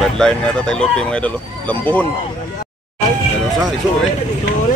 Redline nga ito tayo lupi mga idol. Lambuhon. Pero sa iso eh.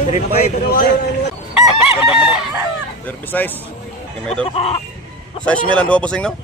35 po sir. Ganda mo na. Derby size. Okay mga idol. Size mil ang 2 busing no?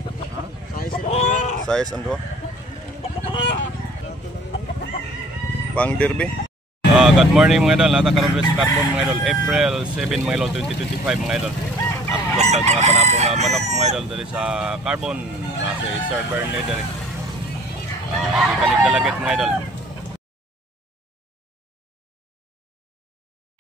Size ang 2. Pang derby. Good morning mga idol. Natakaroon sa Carbon mga idol. April 7 mga idol 2025 mga idol. Upload ng mga panapong na manok mga idol dari sa Carbon. Nasa server ni dari. Di kanig dalagat mga idol.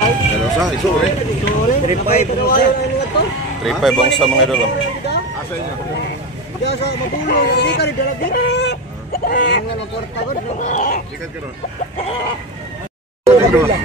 Pero sa iso eh. 35 po sir. 3.5 ang sa mga idol. Asa niya? Diya sa mabulong. Hindi ka rin dalagin. Mga magkwarta ko. Ikat ka ron.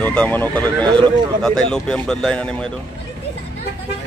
Dota manok tabi mga idol. Tatay lupi ang bloodline ani mga idol.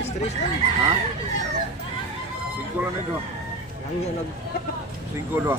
Stress na. Ha? 5 lang ito. Yang yan nag... 5 doa.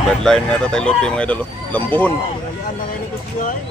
Bloodline nga tatay lupi mga idol. Lambuhon. Galian na kayo ni Kusya eh.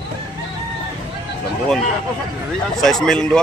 Lambuhon. Size mil ang 2.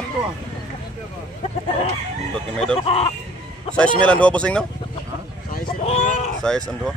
Indot ni mga idol. Size mil ang 2 busing no? Size it. Size ang 2.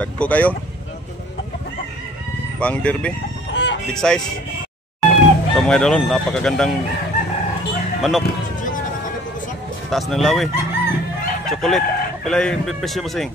Dagko kayo. Pang derby. Big size. Ito mga idol, napakagandang manok. Taas ng lawi. Chocolate. Pila yung presyo busing?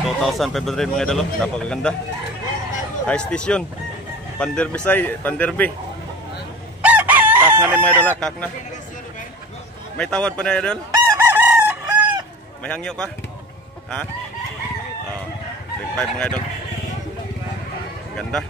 2,500 mga idol. Napakaganda. High station. Pan-derby size. Pan-derby. Kak na ni mga idol. Kak na. May tawad pa na idol? May hangyo pa? Ha? Oh, 5 mga idol. Ganda.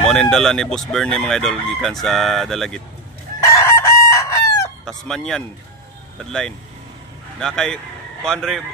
Monin dala ni Boss Bernie mga idol gikan sa Dalagit. Tasmanian Bloodline. Na kay Pandre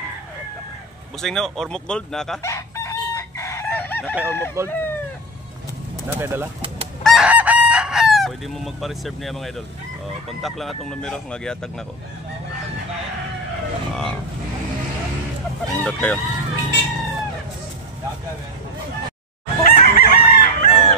busing no Ormoc Gold naka. Na kay Ormoc Gold. Na kay dala. Pwede mo magpa-reserve niya mga idol. Contact lang atong numero nga gihatag nako. Indot kayo.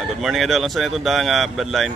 Good morning idol. Unsa nito da nga bloodline?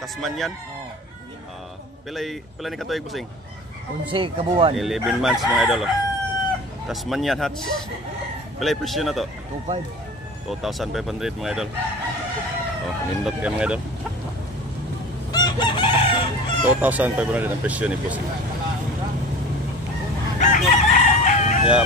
Tasmanian. Pila ni katuig busing? 11 kabuan. 11 months mga idol. Tasmanian Hats. Pila presyo na to? 25. 2,500 mga idol. Nindot kayo mga idol. 2,500 ang presyo ni busing.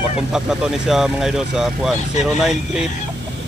Makontak na to ni siya mga idol sa kuan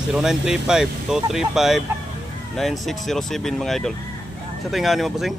0935-235-9607 mga idol. Sa ito yung nga mo busing?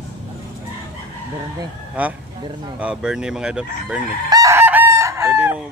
Bernie. Ha? Bernie. Bernie mga idol. Bernie. Pwede mo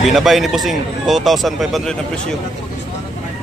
binabay ni busing 2,500 ang presyo.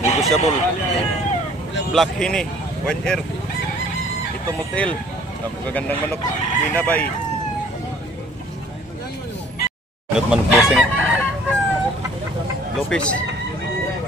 Negotiable. Black Hini, white hair. Ito motel. Napakagandang manok. Binabay. Not manok busing. Lopez.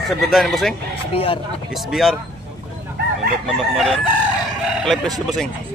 Sa bedan ni busing? SBR. SBR. Not manok mo rin. Kalay presyo busing? 3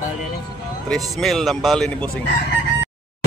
bali ni. 3 mil ang bali ni busing.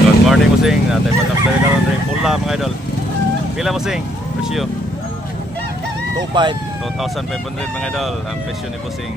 Good morning busing. Natay patapay karon rin pula mga idol. Pila busing? Presyo? 2,500 mga idol. Ang presyo ni busing.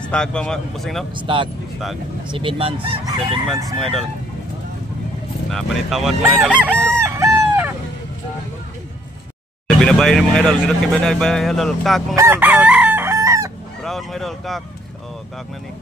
Stag pa busing no? Stag. Stag. 7 months. 7 months mga idol. Napanitawad mga idol. Binabay ng mga idol. Nindot kayo binabay idol. Kak mga idol. Brown. Brown mga idol. Kak. Kak na ni.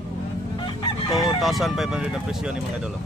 2,500 ang presyo ni mga idol.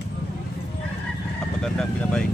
Kapagandang binabay.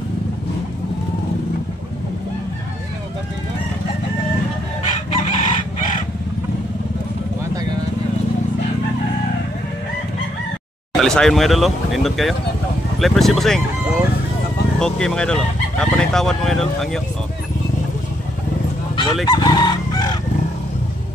Talisayon mga idol. Nindot kayo. Play presyo busing. Okay mga idol. Napanitawad mga idol. Angyo. Lolik.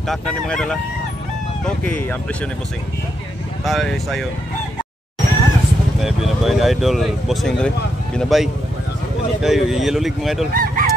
Kak na ni mga idol. Okay, ang presyo ni busing. Talisayon. May binabay ni idol. Busing dali. Binabay. Nindot kayo. Yellow league mga idol.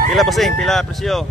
Pila busing? Pila presyo?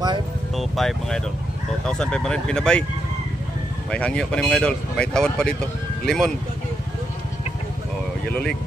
2,500 mga idol. 2,500 binabay. May hangyo pa ni mga idol. May tawad pa dito. Limon. Yellow league.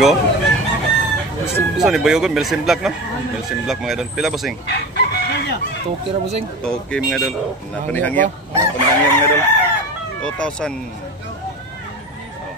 Go. Gusto ni Boyogon, Melsim Black no? Melsim Black mga idol. Pila busing? Toki ra busing. Toki mga idol. Napanihangyo. Napanihangyo mga idol. 2,000. Oh.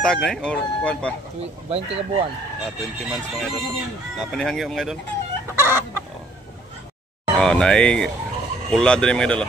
Stag na or kuan pa? 20 ka buwan. 20 months mga idol. Napanihangyo mga idol. Naay pula din mga idol.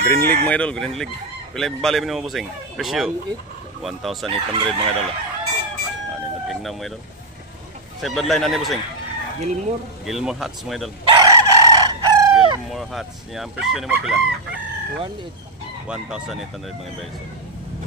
Green League mga idol, Green League. Pila bali mo busing? Presyo 1,800 mga idol. Ani tignan mga idol. Sa bloodline ani busing? Gilmore. Gilmore Hats mga idol. Gilmore Hats. Niya ang presyo nimo pila? 1,800 mga peso.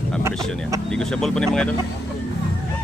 Ang presyo niya. Negotiable po ni mga idol.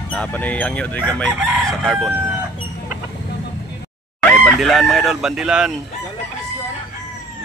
Napanihangyo diri gamay sa carbon. Ay bandilan mga idol, bandilan.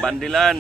Bandilan.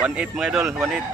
1.8 mga idol, 1.8.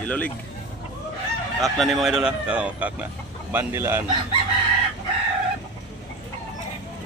Yellow League. Kak na ni mga idol ha. Kak na. Bandilan.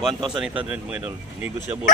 1,800 mga idol. Negotiable.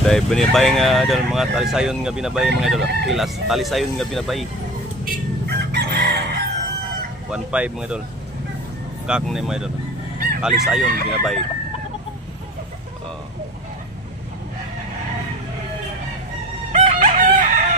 Dahil binibay nga idol mga talisayon nga binabay mga idol. Pilas, talisayon nga binabay. 1.5 mga idol. Kak na ni mga idol. Talisayon binabay.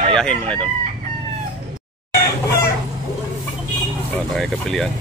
Mayahin mga idol. Nakakapilian.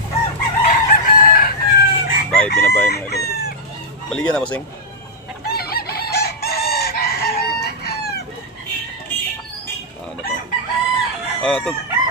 Bye, binabay mga idol. Baligyan na bossing.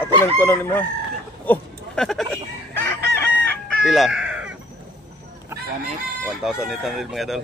Ato lang ko ano mo. Oh. Pila? 1,800 mga idol.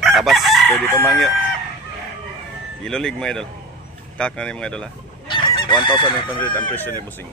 Tabas, pwede pa mangyo. Yellow League mga idol. Kak na ni mga idol ha. 1,800 ang presyo ni busing.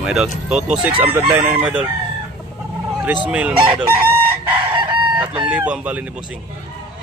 Mga idol. 226 ang bloodline na ni mga idol. 3 mil mga idol. 3,000 ang bali ni busing.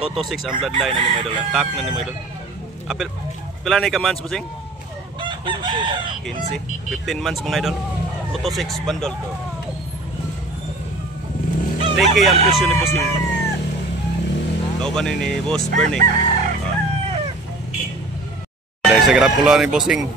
226 ang bloodline na ni mga idol. Kak na ni mga idol. Pila na ka months busing? 15. 15 months mga idol. 226 bundle to. 3K ang presyo ni busing. Kauban ni Boss Bernie. Dahil sa garap pula ni Bossing.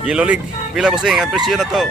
Yellow League. Pila Bossing? Ang presyo na to?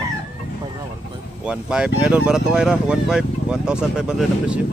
1.5 mga idol. Barato ay ra. 1.5. 1,500 ang presyo.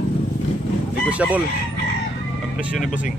Negotiable. Ang presyo ni Bossing.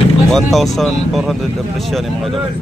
1,400 ang presyo ni mga idol.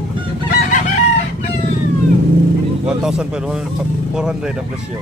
1,400 ang presyo.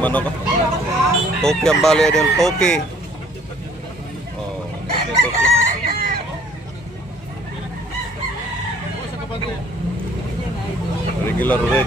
Mano ka? Toki ang bali idol. Toki. Toki. Regular red.